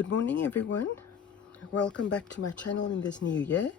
Good morning everyone. Welcome back to my channel in this new year.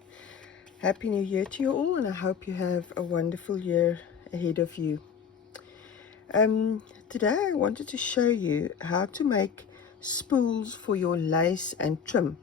Happy New Year to you all, and I hope you have a wonderful year ahead of you. Today I wanted to show you how to make spools for your lace and trim.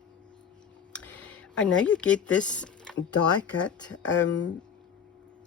I know you get this die cut and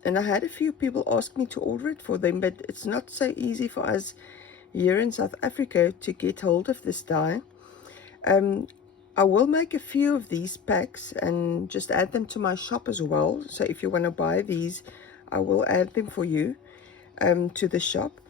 I had a few people ask me to order it for them, but it's not so easy for us here in South Africa to get hold of this die. I will make a few of these packs and just add them to my shop as well. So if you want to buy these, I will add them for you to the shop.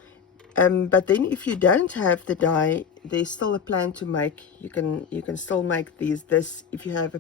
But then if you don't have the die, there's still a plan to make. You can still make this if you have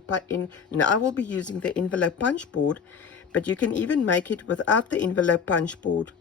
now I will be using the envelope punch board, but you can even make it without the envelope punch board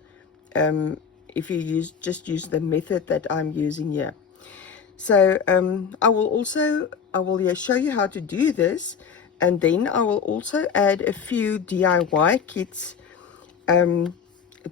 if you just use the method that I'm using here. So I will show you how to do this, and then I will also add a few DIY kits to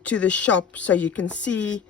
the shop, so you can see,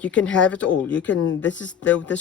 you can have it all. You can, this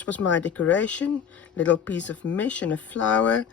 was my decoration, little piece of mesh and a flower.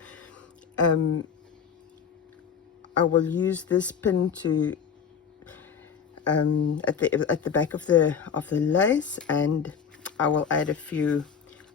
I will use this pin to at the back of the lace, and I will add a few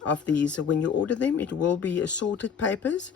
of these. When you order them, it will be assorted papers.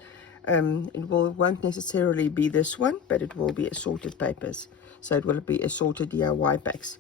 It won't necessarily be this one, but it will be assorted papers, so it will be assorted DIY packs.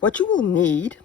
What you will need,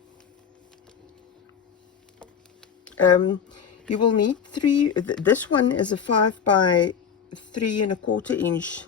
you will need this one is a 5 by 3 1/4 inch.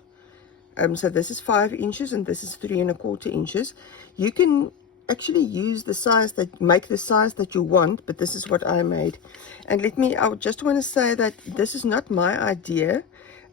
So this is 5 inches and this is 3 1/4 inches. You can actually use the size make the size that you want, but this is what I made. And I just want to say that this is not my idea.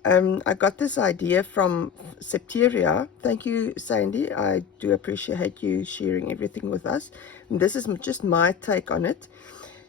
I got this idea from Septeria. Thank you, Sandy. I do appreciate you sharing everything with us. And this is just my take on it.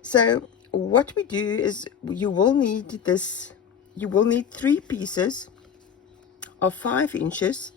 So what we do is you will need 3 pieces of 5 inches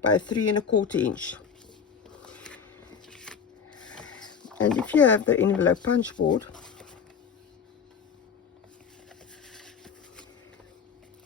by 3 1/4 inch. And if you have the envelope punch board,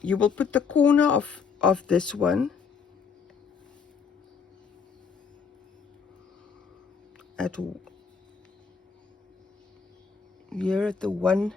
you will put the corner of this one here at the 1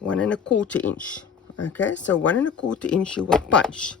1/4 inch. Okay, so 1 1/4 inch you will punch.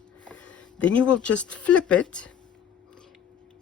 Then you will just flip it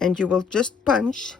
and you will just punch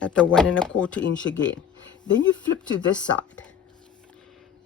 at the 1 1/4 inch again. Then you flip to this side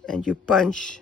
and you punch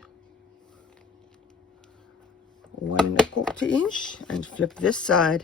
1 1/4 inch and flip this side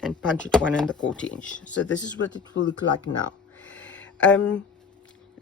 and punch it 1 1/4 inch. So this is what it will look like now.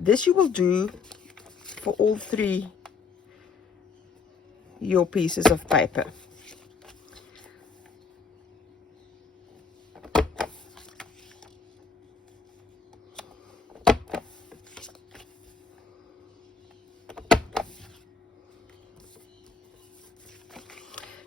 This you will do for all 3 your pieces of paper.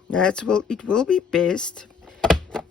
Now it will be best,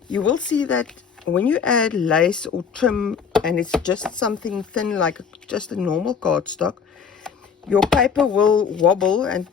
you will see that when you add lace or trim and it's just something thin like just a normal cardstock, your paper will wobble and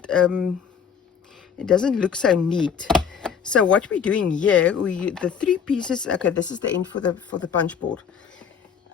it doesn't look so neat. So what we're doing here, the 3 pieces, okay, this is the end for the punch board.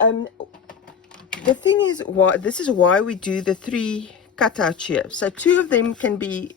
The thing is, this is why we do the 3 cutouts here. So 2 of them can be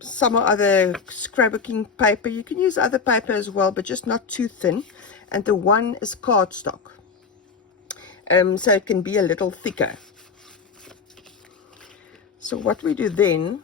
some other scrapbooking paper. You can use other paper as well, but just not too thin. And the one is cardstock, so it can be a little thicker. So what we do then,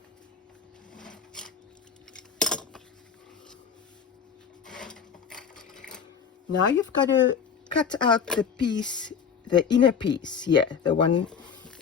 now you've got to cut out the piece, the inner piece here, the one,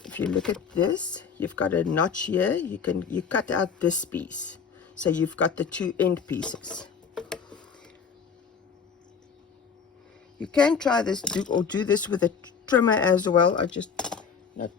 if you look at this, you've got a notch here. You cut out this piece, so you've got the 2 end pieces. You can try this or do this with a trimmer as well. I just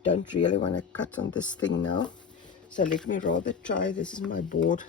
don't really want to cut on this thing now, so let me rather try. This is my board.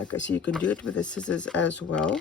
Okay, so you can do it with the scissors as well.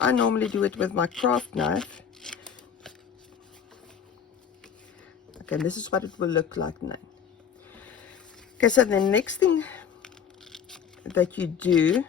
I normally do it with my craft knife. Okay, this is what it will look like now. Okay, so the next thing that you do,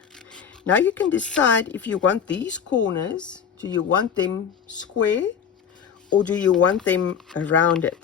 now you can decide if you want these corners, do you want them square or do you want them rounded?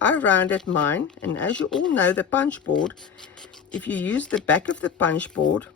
I rounded mine, and as you all know, the punch board, if you use the back of the punch board,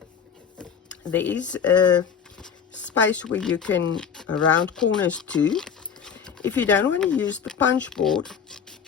there is a space where you can round corners to. If you don't want to use the punch board,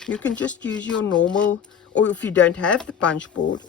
you can just use your normal, or if you don't have the punch board,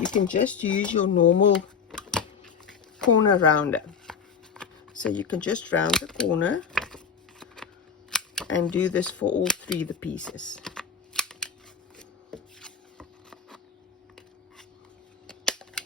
you can just use your normal corner rounder. So you can just round the corner and do this for all three of the pieces.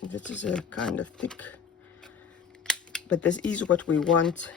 This is a kind of thick, but this is what we want.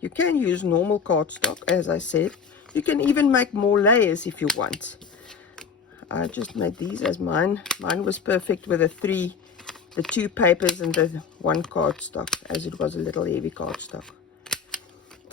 You can use normal cardstock, as I said. You can even make more layers if you want. I just made these as mine. Mine was perfect with the two papers and the one cardstock, as it was a little heavy cardstock.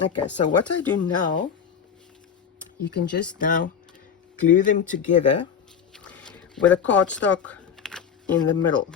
Okay, so what I do now, you can just now glue them together with a cardstock in the middle,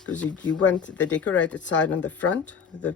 because you want the decorated side on the front, the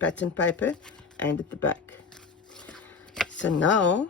pattern paper, and at the back. So now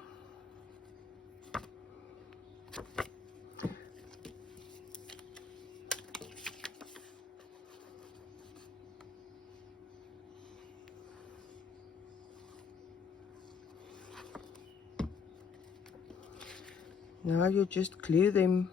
you just glue them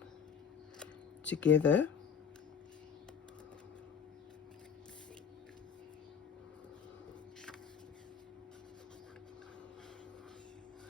together.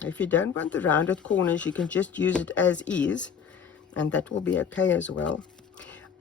If you don't want the rounded corners, you can just use it as is, and that will be okay as well.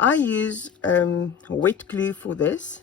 I use wet glue for this,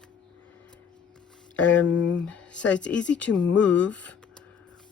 so it's easy to move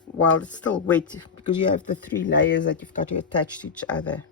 while it's still wet, because you have the three layers that you've got to attach to each other.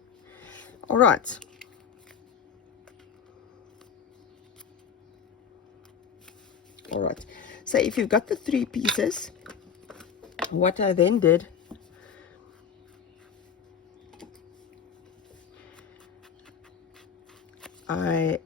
All right. All right. So if you've got the three pieces, what I then did, I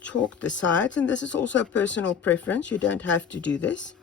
chalked the sides, and this is also a personal preference. You don't have to do this,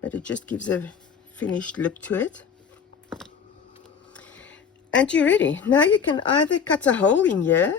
but it just gives a finished look to it. And you're ready. Now you can either cut a hole in here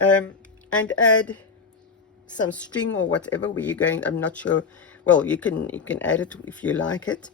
and add some string or whatever where you're going. I'm not sure. Well, you can add it if you like it.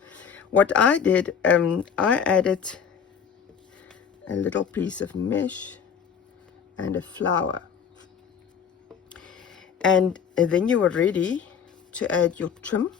What I did, I added a little piece of mesh and a flower, and then you are ready to add your trim.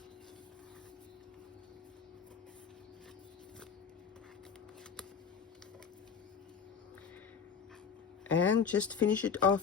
And just finish it off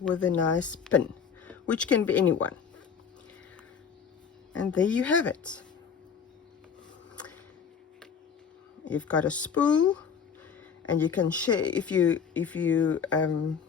with a nice pin, which can be anyone. And there you have it. You've got a spool, and you can share. If you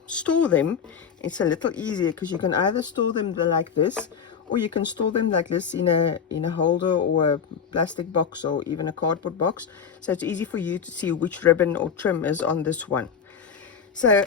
store them, it's a little easier, because you can either store them like this, or you can store them like this in a holder or a plastic box or even a cardboard box. So it's easy for you to see which ribbon or trim is on this one. So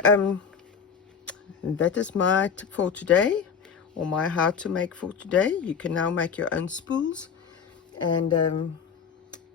that is my tip for today, or my how to make for today. You can now make your own spools and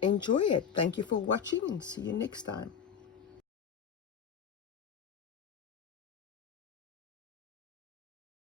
enjoy it. Thank you for watching, and see you next time.